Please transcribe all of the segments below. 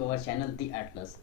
To our channel the Atlas.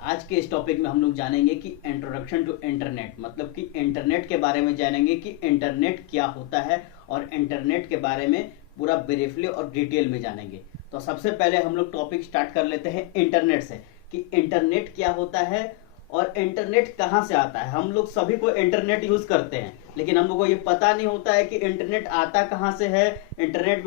आज के इस टॉपिक में हम लोग जानेंगे कि इंट्रोडक्शन टू इंटरनेट, मतलब कि इंटरनेट के बारे में जानेंगे कि इंटरनेट क्या होता है और इंटरनेट के बारे में पूरा ब्रीफली और डिटेल में जानेंगे। तो सबसे पहले हम लोग टॉपिक स्टार्ट कर लेते हैं इंटरनेट से कि इंटरनेट क्या होता है और इंटरनेट कहाँ से आता है। हम लोग सभी को इंटरनेट यूज करते हैं, लेकिन हम लोग को ये पता नहीं होता है कि इंटरनेट आता कहाँ से है, इंटरनेट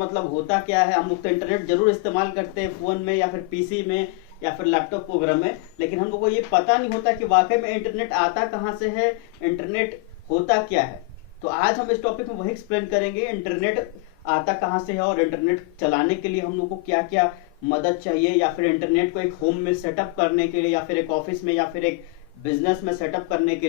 मतलब होता क्या है। हम लोग तो इंटरनेट जरूर इस्तेमाल करते हैं फोन में या फिर पीसी में या फिर लैपटॉप प्रोग्राम में, लेकिन हम लोग को ये पता नहीं होता कि वाकई में इंटरनेट आता कहाँ से है, इंटरनेट होता क्या है। तो आज हम इस टॉपिक में वही एक्सप्लेन करेंगे इंटरनेट आता कहाँ से है और इंटरनेट चलाने के लिए हम लोग को क्या क्या मदद चाहिए, या फिर इंटरनेट को एक होम में सेटअप करने के लिए या फिर एक ऑफिस में या फिर एक बिजनेस में सेटअप करने के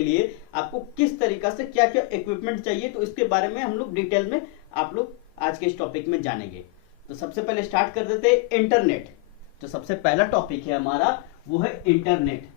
लिए आपको किस तरीका से क्या क्या इक्विपमेंट चाहिए। तो इसके बारे में हम लोग डिटेल में आप लोग आज के इस टॉपिक में जानेंगे। तो सबसे पहले स्टार्ट कर देते हैं इंटरनेट। तो सबसे पहला टॉपिक है हमारा वो है इंटरनेट।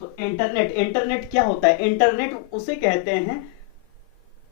तो इंटरनेट क्या होता है? इंटरनेट उसे कहते हैं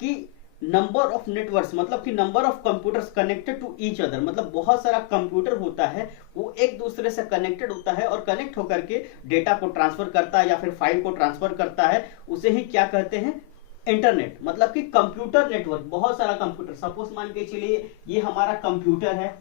कि नंबर ऑफ नेटवर्क्स, मतलब कि number of computers connected to each other, मतलब बहुत सारा कंप्यूटर होता है वो एक दूसरे से कनेक्टेड होता है और कनेक्ट होकर के डेटा को ट्रांसफर करता है या फिर फाइल को ट्रांसफर करता है, उसे ही क्या कहते हैं? इंटरनेट। मतलब कि कंप्यूटर नेटवर्क, बहुत सारा कंप्यूटर, सपोज मान के चलिए ये हमारा कंप्यूटर है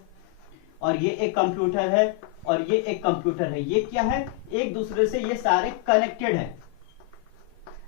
और ये एक कंप्यूटर है और ये एक कंप्यूटर है, ये क्या है? एक दूसरे से ये सारे कनेक्टेड है।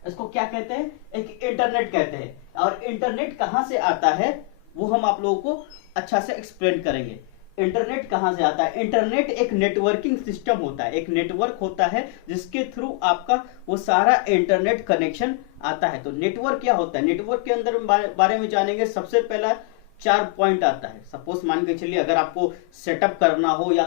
इसको क्या कहते हैं? एक इंटरनेट कहते हैं। और इंटरनेट कहां से आता है वो हम आप लोगों को अच्छा से एक्सप्लेन करेंगे। इंटरनेट कहां से आता है? इंटरनेट एक नेटवर्किंग सिस्टम होता है, एक नेटवर्क होता है जिसके थ्रू आपका वो सारा इंटरनेट कनेक्शन आता है। तो नेटवर्क क्या होता है? नेटवर्क के अंदर बारे में जानेंगे। सबसे पहला 4 पॉइंट आता है। सपोज मान के चलिए अगर आपको सेटअप करना हो या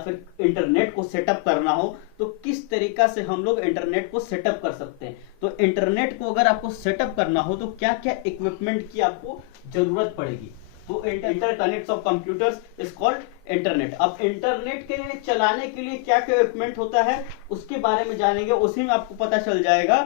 फिर इंटरनेट को सेटअप करना हो तो किस तरीका से हम लोग इंटरनेट को सेटअप कर सकते हैं। तो इंटरनेट को अगर आपको सेटअप करना हो तो क्या क्या इक्विपमेंट की आपको जरूरत पड़ेगी। तो interconnect of computers is called internet. अब इंटरनेट के लिए चलाने के लिए क्या क्या इक्विपमेंट होता है उसके बारे में जानेंगे। उसी में आपको पता चल जाएगा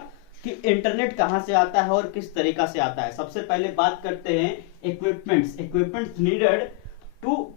कि इंटरनेट कहां से आता है और किस तरीका से आता है। सबसे पहले बात करते हैं equipments needed to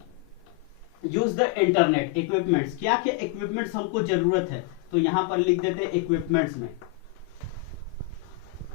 use the internet. Equipments, क्या क्या इक्विपमेंट्स हमको जरूरत है, तो यहां पर लिख देते हैं इक्विपमेंट्स में।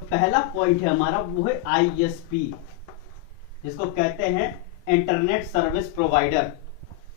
पहला पॉइंट है हमारा वो है आईएसपी, जिसको कहते हैं इंटरनेट सर्विस प्रोवाइडर।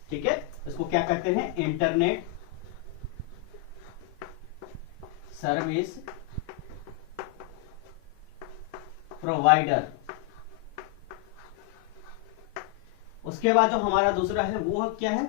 ठीक है, इसको क्या कहते हैं? Internet service provider. उसके बाद जो हमारा दूसरा है वो क्या है?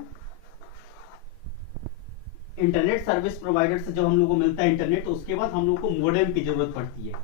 इंटरनेट सर्विस प्रोवाइडर से जो हम लोग को मिलता है इंटरनेट, तो उसके बाद हम लोग को मॉडेम की जरूरत पड़ती है।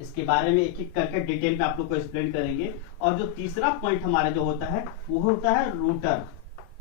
इसके बारे में एक एक करके डिटेल में आप लोग को एक्सप्लेन करेंगे। और जो तीसरा पॉइंट हमारा जो होता है वो होता है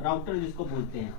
राउटर जिसको बोलते हैं।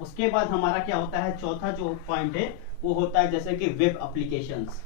उसके बाद हमारा क्या होता है? चौथा जो पॉइंट है वो होता है जैसे कि वेब एप्लीकेशंस।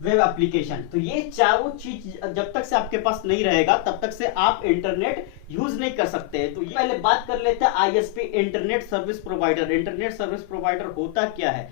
Web application. तो ये चारों चीज जब तक से आपके पास नहीं रहेगा तब तक से आप इंटरनेट यूज नहीं कर सकते हैं। तो ये पहले बात कर लेते हैं ISP, internet service provider. Internet service provider होता क्या है?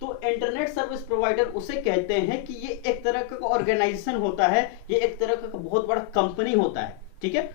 तो इंटरनेट सर्विस प्रोवाइडर उसे कहते हैं कि ये एक तरह का ऑर्गेनाइजेशन होता है, ये एक तरह का बहुत बड़ा कंपनी होता है। ठीक है,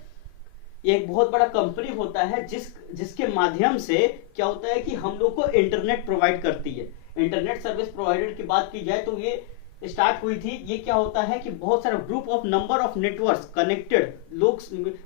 ये एक बहुत बड़ा कंपनी होता है जिसके माध्यम से क्या होता है कि हम लोग को इंटरनेट प्रोवाइड करती है। इंटरनेट सर्विस प्रोवाइडर की बात की जाए तो ये स्टार्ट हुई थी, ये क्या होता है कि बहुत सारा group of number of networks connected लोग,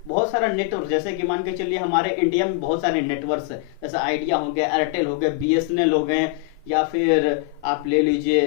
बहुत सारा नेटवर्क, जैसे कि मान के चलिए हमारे इंडिया में बहुत सारे नेटवर्क्स है, जैसे आइडिया हो गया, एयरटेल हो गया, बीएसएनएल हो गए, या फिर आप ले लीजिए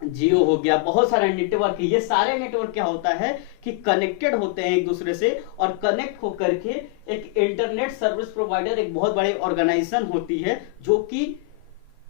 जियो हो गया, बहुत सारे नेटवर्क है। ये सारे नेटवर्क क्या होता है कि कनेक्टेड होते हैं एक दूसरे से और कनेक्ट होकर के एक इंटरनेट सर्विस प्रोवाइडर एक बहुत बड़ी ऑर्गेनाइजेशन होती है जो कि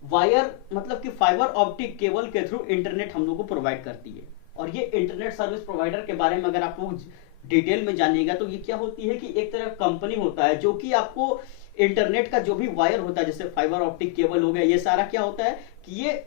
वायर, मतलब कि फाइबर ऑप्टिक केबल के थ्रू इंटरनेट हम लोग को प्रोवाइड करती है। और ये इंटरनेट सर्विस प्रोवाइडर के बारे में अगर आप लोग डिटेल में जानिएगा तो ये क्या होती है कि एक तरह का कंपनी होता है जो कि आपको इंटरनेट का जो भी वायर होता है, जैसे फाइबर ऑप्टिक केबल हो गया, ये सारा क्या होता है कि ये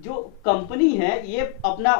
जो कंपनी है ये अपना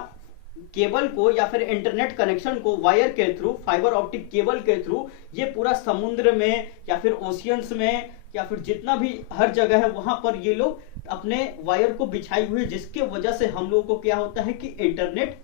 केबल को या फिर इंटरनेट कनेक्शन को वायर के थ्रू, फाइबर ऑप्टिक केबल के थ्रू ये पूरा समुद्र में या फिर ओशियंस में या फिर जितना भी हर जगह है वहां पर ये लोग अपने वायर को बिछाई हुई है, जिसके वजह से हम लोगों को क्या होता है कि इंटरनेट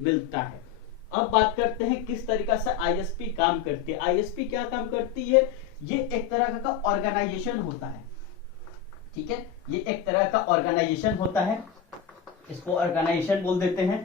मिलता है। अब बात करते हैं किस तरीका से आईएसपी काम करती है। आईएसपी क्या काम करती है, ये एक तरह का ऑर्गेनाइजेशन होता है, ठीक है, ये एक तरह का ऑर्गेनाइजेशन होता है, इसको ऑर्गेनाइजेशन बोल देते हैं।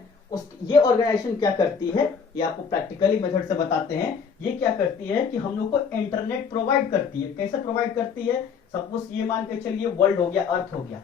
ये ऑर्गेनाइजेशन क्या करती है, ये आपको प्रैक्टिकली मेथड से बताते हैं। ये क्या करती है कि हम लोग को इंटरनेट प्रोवाइड करती है। कैसे प्रोवाइड करती है, सपोज ये मान के चलिए वर्ल्ड हो गया, अर्थ हो गया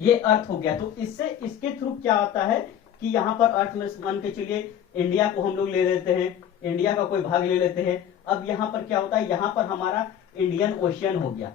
ये अर्थ हो गया, तो इससे इसके थ्रू क्या आता है कि यहाँ पर अर्थ में मान के चलिए इंडिया को हम लोग ले लेते हैं, इंडिया का कोई भाग ले लेते हैं। अब यहाँ पर क्या होता है, यहाँ पर हमारा इंडियन ओशियन हो गया,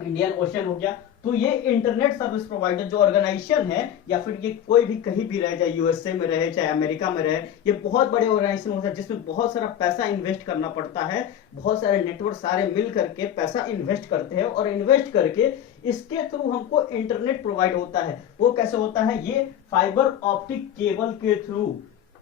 इंडियन ओशियन हो गया। तो ये इंटरनेट सर्विस प्रोवाइडर जो ऑर्गेनाइजेशन है, या फिर ये कोई भी कहीं भी रहे, चाहे यूएसए में रहे चाहे अमेरिका में रहे, ये बहुत बड़े ऑर्गेनाइजेशन होता है जिसमें बहुत सारा पैसा इन्वेस्ट करना पड़ता है। बहुत सारे नेटवर्क सारे मिल करके पैसा इन्वेस्ट करते हैं और इन्वेस्ट करके इसके थ्रू हमको इंटरनेट प्रोवाइड होता है। वो कैसे होता है, ये फाइबर ऑप्टिक केबल के थ्रू,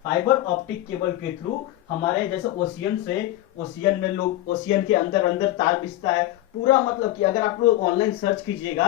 फाइबर ऑप्टिक केबल के थ्रू हमारे जैसे ओशियन से, ओशियन में लोग ओशियन के अंदर अंदर तार बिछता है पूरा। मतलब कि अगर आप लोग ऑनलाइन सर्च कीजिएगा,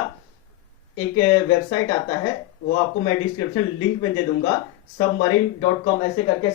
एक वेबसाइट आता है, वो आपको मैं डिस्क्रिप्शन लिंक में दे दूंगा, submarine.com ऐसे करके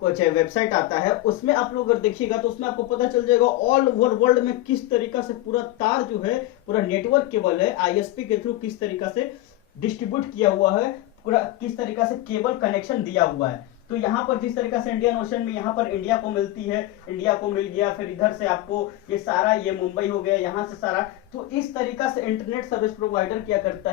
कुछ वेबसाइट आता है, उसमें आप लोग अगर देखिएगा तो उसमें आपको पता चल जाएगा ऑल ओवर वर्ल्ड में किस तरीका से पूरा तार जो है, पूरा नेटवर्क केबल है आईएसपी के थ्रू किस तरीका से डिस्ट्रीब्यूट किया हुआ है, पूरा किस तरीका से केबल कनेक्शन दिया हुआ है। तो यहाँ पर जिस तरीका से इंडियन ओशन में यहाँ पर इंडिया को मिलती है, इंडिया को मिल गया, फिर इधर से आपको ये सारा, ये मुंबई हो गया, यहाँ से सारा। तो इस तरीका से इंटरनेट सर्विस प्रोवाइडर क्या करता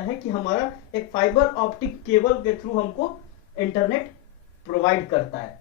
है कि हमारा एक फाइबर ऑप्टिक केबल के थ्रू हमको इंटरनेट प्रोवाइड करता है।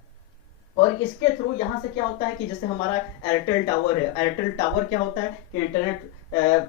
और इसके थ्रू यहाँ से क्या होता है कि जैसे हमारा एयरटेल टावर है, एयरटेल टावर क्या होता है कि इंटरनेट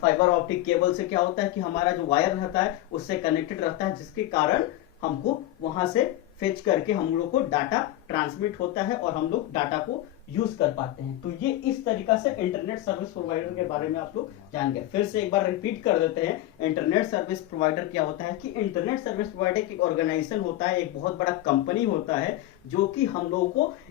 फाइबर ऑप्टिक केबल से क्या होता है कि हमारा जो वायर रहता है उससे कनेक्टेड रहता है, जिसके कारण हमको वहां से फेच करके हम लोग को डाटा ट्रांसमिट होता है और हम लोग डाटा को यूज कर पाते हैं। तो ये इस तरीका से इंटरनेट सर्विस प्रोवाइडर के बारे में आप लोग जान गए। फिर से एक बार रिपीट कर देते हैं, इंटरनेट सर्विस प्रोवाइडर क्या होता है कि इंटरनेट सर्विस प्रोवाइडर एक ऑर्गेनाइजेशन होता है, एक बहुत बड़ा कंपनी होता है जो कि हम लोगों को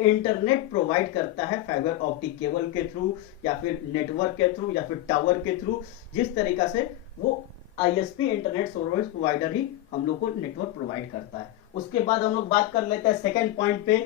इंटरनेट प्रोवाइड करता है फाइबर ऑप्टिक केबल के थ्रू या फिर नेटवर्क के थ्रू या फिर टावर के थ्रू। जिस तरीका से वो आईएसपी इंटरनेट सर्विस प्रोवाइडर ही हम लोग को नेटवर्क प्रोवाइड करता है। उसके बाद हम लोग बात कर लेते हैं सेकेंड पॉइंट पे,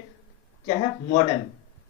क्या है मॉडेम।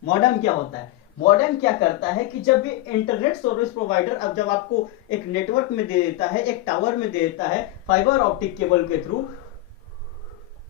मॉडेम क्या होता है, मॉडेम क्या करता है कि जब ये इंटरनेट सर्विस प्रोवाइडर अब जब आपको एक नेटवर्क में दे देता है, एक टावर में दे देता है फाइबर ऑप्टिक केबल के थ्रू,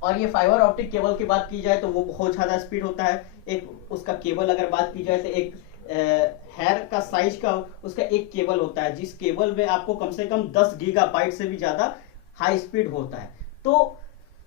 और ये फाइबर ऑप्टिक केबल की बात की जाए तो वो बहुत ज्यादा स्पीड होता है। एक उसका केबल अगर बात की जाए तो एक हेयर का साइज का उसका एक केबल होता है, जिस केबल में आपको कम से कम 10 गीगाबाइट से भी ज्यादा हाई स्पीड होता है। तो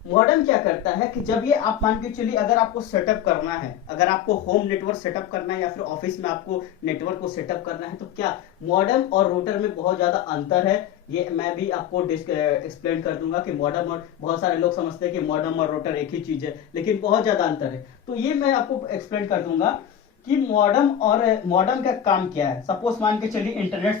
मॉडेम क्या करता है कि जब ये आप मान के चलिए अगर आपको सेटअप करना है, अगर आपको होम नेटवर्क सेटअप करना है या फिर ऑफिस में आपको नेटवर्क को सेटअप करना है, तो क्या मॉडेम और रूटर में बहुत ज्यादा अंतर है। ये मैं भी आपको एक्सप्लेन कर दूंगा कि मॉडेम और, बहुत सारे लोग समझते हैं कि मॉडेम और रूटर एक ही चीज है, लेकिन बहुत ज्यादा अंतर है। तो ये मैं आपको एक्सप्लेन कर दूंगा कि मॉडेम और मॉडेम का काम क्या है। सपोज मान के चलिए इंटरनेट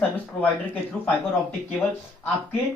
सर्विस प्रोवाइडर के थ्रू फाइबर ऑप्टिक केबल आपके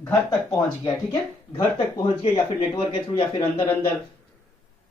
घर तक पहुंच गया, ठीक है, घर तक पहुंच गया, या फिर नेटवर्क के थ्रू या फिर अंदर अंदर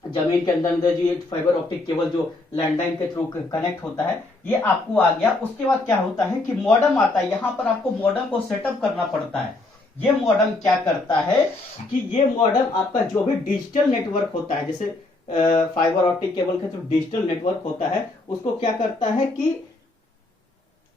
जमीन के अंदर अंदर जो फाइबर ऑप्टिक केबल जो लैंडलाइन के थ्रू कनेक्ट होता है, ये आपको आ गया। उसके बाद क्या होता है कि मॉडेम आता है, यहां पर आपको मॉडेम को सेटअप करना पड़ता है। ये मॉडेम क्या करता है कि ये मॉडेम आपका जो भी डिजिटल नेटवर्क होता है, जैसे फाइबर ऑप्टिक केबल के थ्रू डिजिटल नेटवर्क होता है, उसको क्या करता है कि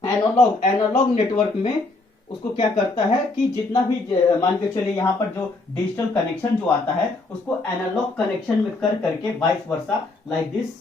एनालॉग नेटवर्क में उसको क्या करता है कि जितना भी मान के चलिए यहाँ पर जो डिजिटल कनेक्शन जो आता है उसको एनालॉग कनेक्शन में कर करके vice versa like this,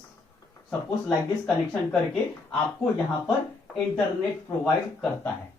suppose like this connection करके आपको यहाँ पर इंटरनेट प्रोवाइड करता है।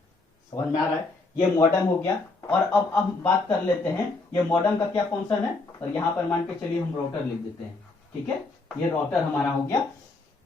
समझ में आ रहा है, ये मॉडेम हो गया। और अब बात कर लेते हैं ये मॉडेम का क्या फंक्शन है, और यहाँ पर मान के चलिए हम राउटर लिख देते हैं, ठीक है, ये राउटर हमारा हो गया।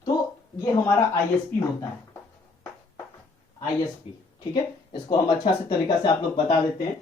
तो ये हमारा आईएसपी होता है, आईएसपी, ठीक है, इसको हम अच्छा से तरीका से आप लोग बता देते हैं।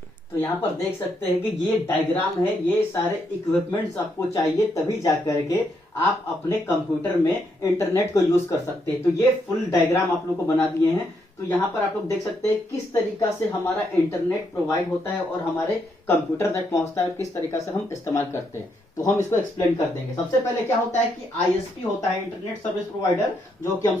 तो यहाँ पर देख सकते हैं कि ये डायग्राम है, ये सारे इक्विपमेंट्स आपको चाहिए तभी जाकर के आप अपने कंप्यूटर में इंटरनेट को यूज कर सकते हैं। तो ये फुल डायग्राम आप लोग को बना दिए हैं। तो यहाँ पर आप लोग देख सकते हैं किस तरीका से हमारा इंटरनेट प्रोवाइड होता है और हमारे कंप्यूटर तक पहुंचता है, किस तरीका से हम इस्तेमाल करते हैं। तो हम इसको एक्सप्लेन कर देंगे। सबसे पहले क्या होता है कि आईएसपी होता है, इंटरनेट सर्विस प्रोवाइडर, जो कि हम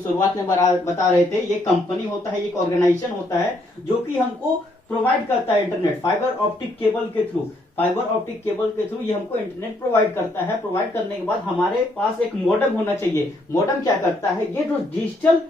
शुरुआत में बता रहे थे। ये कंपनी होता है, एक ऑर्गेनाइजेशन होता है जो कि हमको प्रोवाइड करता है इंटरनेट फाइबर ऑप्टिक केबल के थ्रू। फाइबर ऑप्टिक केबल के थ्रू ये हमको इंटरनेट प्रोवाइड करता है। प्रोवाइड करने के बाद हमारे पास एक मॉडेम होना चाहिए। मॉडेम क्या करता है, ये जो डिजिटल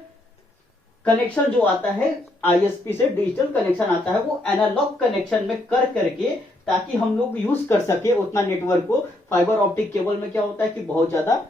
कनेक्शन जो आता है आईएसपी से, डिजिटल कनेक्शन आता है, वो एनालॉग कनेक्शन में कर करके, ताकि हम लोग यूज कर सके उतना नेटवर्क को। फाइबर ऑप्टिक केबल में क्या होता है कि बहुत ज्यादा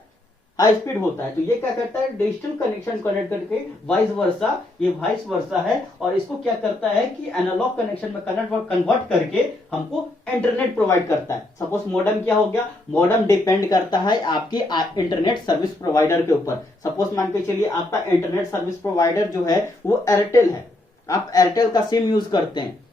हाई स्पीड होता है, तो ये क्या करता है, डिजिटल कनेक्शन कनेक्ट करके वाइस वर्सा, ये वाइस वर्सा है, और इसको क्या करता है कि एनालॉग कनेक्शन में कन्वर्ट करके हमको इंटरनेट प्रोवाइड करता है। सपोज मॉडेम क्या हो गया, मॉडेम डिपेंड करता है आपके इंटरनेट सर्विस प्रोवाइडर के ऊपर। सपोज मान के चलिए आपका इंटरनेट सर्विस प्रोवाइडर जो है वो एयरटेल है, आप एयरटेल का सिम यूज करते हैं,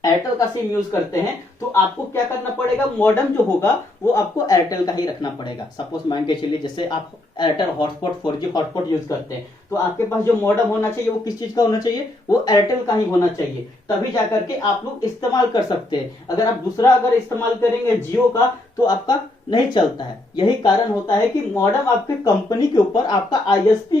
एयरटेल का सिम यूज करते हैं, तो आपको क्या करना पड़ेगा, मॉडेम जो होगा वो आपको एयरटेल का ही रखना पड़ेगा। सपोज मान के चलिए जैसे आप Airtel hotspot 4G hotspot use करते हैं, तो आपके पास जो मॉडेम होना चाहिए वो किस चीज का होना चाहिए, वो एयरटेल का ही होना चाहिए, तभी जाकर के आप लोग इस्तेमाल कर सकते हैं। अगर आप दूसरा अगर इस्तेमाल करेंगे जियो का, तो आपका नहीं चलता है। यही कारण होता है कि मॉडेम आपके कंपनी के ऊपर, आपका आईएसपी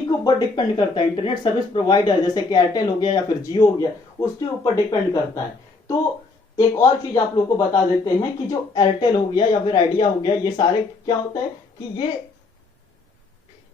के ऊपर डिपेंड करता है। इंटरनेट सर्विस प्रोवाइडर जैसे कि एयरटेल हो गया या फिर जियो हो गया, उसके ऊपर डिपेंड करता है। तो एक और चीज आप लोगों को बता देते हैं कि जो एयरटेल हो गया या फिर आइडिया हो गया, ये सारे क्या होता है कि ये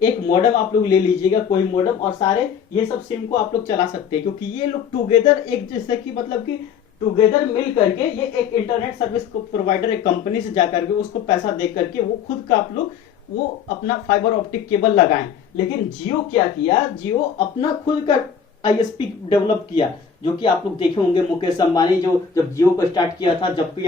एक मॉडेम आप लोग ले लीजिएगा, कोई मॉडेम, और सारे ये सब सिम को आप लोग चला सकते हैं, क्योंकि ये लोग टुगेदर एक जैसे कि मतलब कि टुगेदर मिल करके ये एक इंटरनेट सर्विस प्रोवाइडर, एक कंपनी से जाकर के उसको पैसा दे करके वो खुद का आप लोग वो अपना फाइबर ऑप्टिक केबल लगाएं। लेकिन जियो क्या किया, जियो अपना खुद का आईएसपी डेवलप किया, जो कि आप लोग देखे होंगे मुकेश अंबानी जो जब जियो को स्टार्ट किया था, जबकि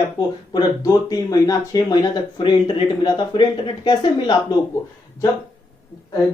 आपको पूरा 2-3 महीना 6 महीना तक फ्री इंटरनेट मिला था। फ्री इंटरनेट कैसे मिला आप लोगों को, जब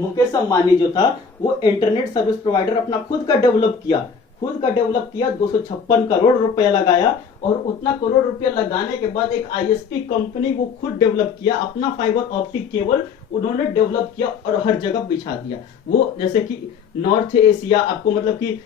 मुकेश अंबानी जो था वो इंटरनेट सर्विस प्रोवाइडर अपना खुद का डेवलप किया, 256 करोड़ रुपया लगाया, और उतना करोड़ रुपया लगाने के बाद एक आईएसपी कंपनी वो खुद डेवलप किया, अपना फाइबर ऑप्टिक केबल उन्होंने डेवलप किया और हर जगह बिछा दिया। वो जैसे कि नॉर्थ एशिया, आपको मतलब कि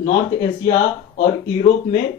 नॉर्थ एशिया और यूरोप में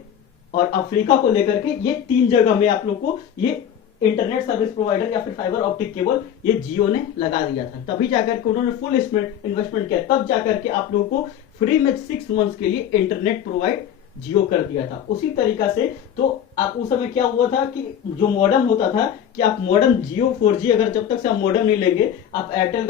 और अफ्रीका को लेकर के ये 3 जगह में आप लोग को ये इंटरनेट सर्विस प्रोवाइडर या फिर फाइबर ऑप्टिक केबल ये जियो ने लगा दिया था। तभी जाकर के उन्होंने फुल इन्वेस्टमेंट किया, तब जाकर के आप लोगों को फ्री में 6 मंथ्स के लिए इंटरनेट प्रोवाइड जियो कर दिया था। उसी तरीका से तो आप उस समय क्या हुआ था कि जो मॉडेम होता था कि आप मॉडेम जियो 4G, अगर जब तक से आप मॉडेम नहीं लेंगे, आप एयरटेल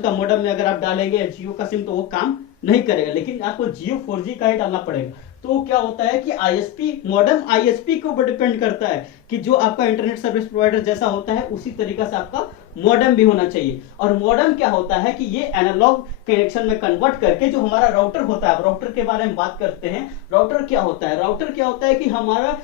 का मॉडेम में अगर आप डालेंगे जियो का सिम, तो वो काम नहीं करेगा, लेकिन आपको जियो 4G का ही डालना पड़ेगा। तो क्या होता है कि आईएसपी मॉडेम आईएसपी के ऊपर डिपेंड करता है कि जो आपका इंटरनेट सर्विस प्रोवाइडर जैसा होता है उसी तरीका से आपका मॉडेम भी होना चाहिए। और मॉडेम क्या होता है कि ये एनालॉग कनेक्शन में कन्वर्ट करके जो हमारा राउटर होता है, राउटर के बारे में बात करते हैं। राउटर क्या होता है, राउटर क्या होता है कि हमारा,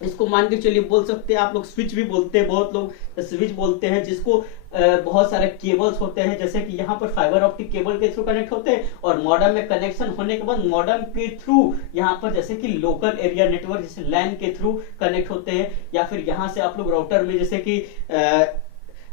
इसको मान के चलिए बोल सकते हैं आप लोग स्विच भी बोलते हैं, बहुत लोग स्विच बोलते हैं, जिसको बहुत सारे केबल्स होते हैं, जैसे कि यहाँ पर फाइबर ऑप्टिक केबल के थ्रू कनेक्ट होते हैं, और मॉडेम में कनेक्शन होने के बाद मॉडेम के थ्रू यहाँ पर जैसे कि लोकल एरिया नेटवर्क जैसे लैन के थ्रू कनेक्ट होते हैं, या फिर यहाँ से आप लोग राउटर में जैसे कि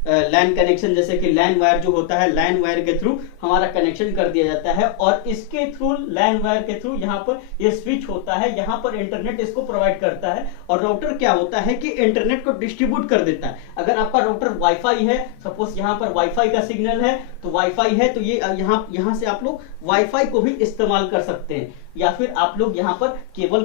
लैन कनेक्शन, जैसे कि लैन वायर जो होता है, लैन वायर के थ्रू हमारा कनेक्शन कर दिया जाता है, और इसके थ्रू लैन वायर के थ्रू यहाँ पर ये स्विच होता है, यहाँ पर इंटरनेट इसको प्रोवाइड करता है। और राउटर क्या होता है कि इंटरनेट को डिस्ट्रीब्यूट कर देता है। अगर आपका राउटर वाईफाई है, सपोज यहाँ पर वाईफाई का सिग्नल है, तो वाईफाई है तो ये यहाँ से आप लोग वाईफाई को भी इस्तेमाल कर सकते हैं, या फिर आप लोग यहाँ पर केबल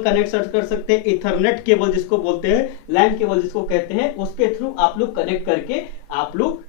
कनेक्ट कर सकते हैं, इथरनेट केबल जिसको बोलते हैं, लैन केबल जिसको कहते हैं, उसके थ्रू आप लोग कनेक्ट करके आप लोग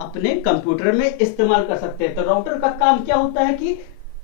अपने कंप्यूटर में इस्तेमाल कर सकते हैं। तो राउटर का काम क्या होता है कि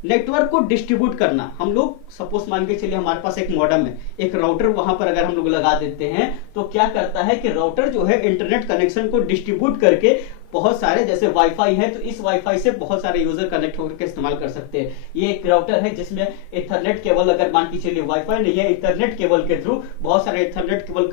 नेटवर्क को डिस्ट्रीब्यूट करना। हम लोग सपोज मान के चलिए हमारे पास एक मॉडेम है, एक राउटर वहां पर अगर हम लोग लगा देते हैं, तो क्या करता है कि राउटर जो है इंटरनेट कनेक्शन को डिस्ट्रीब्यूट करके बहुत सारे, जैसे वाईफाई है तो इस वाईफाई से बहुत सारे यूजर कनेक्ट होकर के इस्तेमाल कर सकते हैं। ये एक राउटर है जिसमें इथरनेट केबल, अगर मान के चलिए वाईफाई नहीं है, इथरनेट केबल के थ्रू बहुत सारे इथरनेट केबल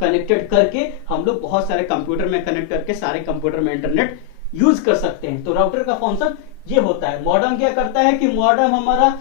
कनेक्टेड करके हम लोग बहुत सारे कंप्यूटर में कनेक्ट करके सारे कंप्यूटर में इंटरनेट यूज कर सकते हैं। तो राउटर का फंक्शन ये होता है। मॉडेम क्या करता है कि मॉडेम हमारा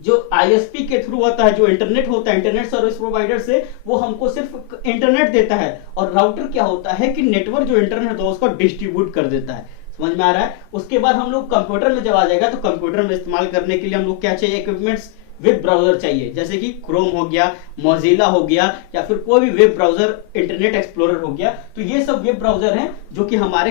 जो आईएसपी के थ्रू होता है, जो इंटरनेट होता है इंटरनेट सर्विस प्रोवाइडर से, वो हमको सिर्फ इंटरनेट देता है, और राउटर क्या होता है कि नेटवर्क जो इंटरनेट होता है उसको डिस्ट्रीब्यूट कर देता है। समझ में आ रहा है। उसके बाद हम लोग कंप्यूटर में जब आ जाएगा तो कंप्यूटर में इस्तेमाल करने के लिए हम लोग क्या चाहिए, इक्विपमेंट्स, वेब ब्राउजर चाहिए, जैसे कि क्रोम हो गया, मोजिला हो गया, या फिर कोई भी वेब ब्राउजर, इंटरनेट एक्सप्लोरर हो गया। तो ये सब वेब ब्राउजर हैं जो कि हमारे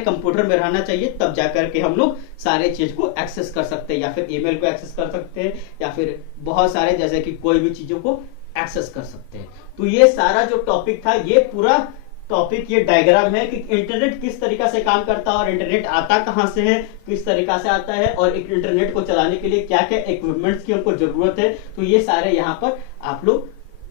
कंप्यूटर में रहना चाहिए, तब जाकर के हम लोग सारे चीज को एक्सेस कर सकते हैं, या फिर ईमेल को एक्सेस कर सकते हैं, या फिर बहुत सारे जैसे कि कोई भी चीजों को एक्सेस कर सकते हैं। तो ये सारा जो टॉपिक था, ये पूरा टॉपिक, ये डायग्राम है कि इंटरनेट किस तरीका से काम करता है और इंटरनेट आता कहां से है, किस तरीका से आता है, और एक इंटरनेट को चलाने के लिए क्या क्या इक्विपमेंट्स की हमको जरूरत है। तो ये सारे यहाँ पर आप लोग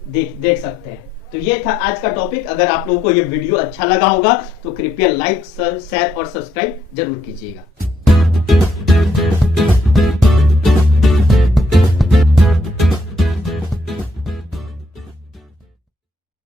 देख सकते हैं। तो ये था आज का टॉपिक। अगर आप लोगों को ये वीडियो अच्छा लगा होगा तो कृपया लाइक, शेयर और सब्सक्राइब जरूर कीजिएगा।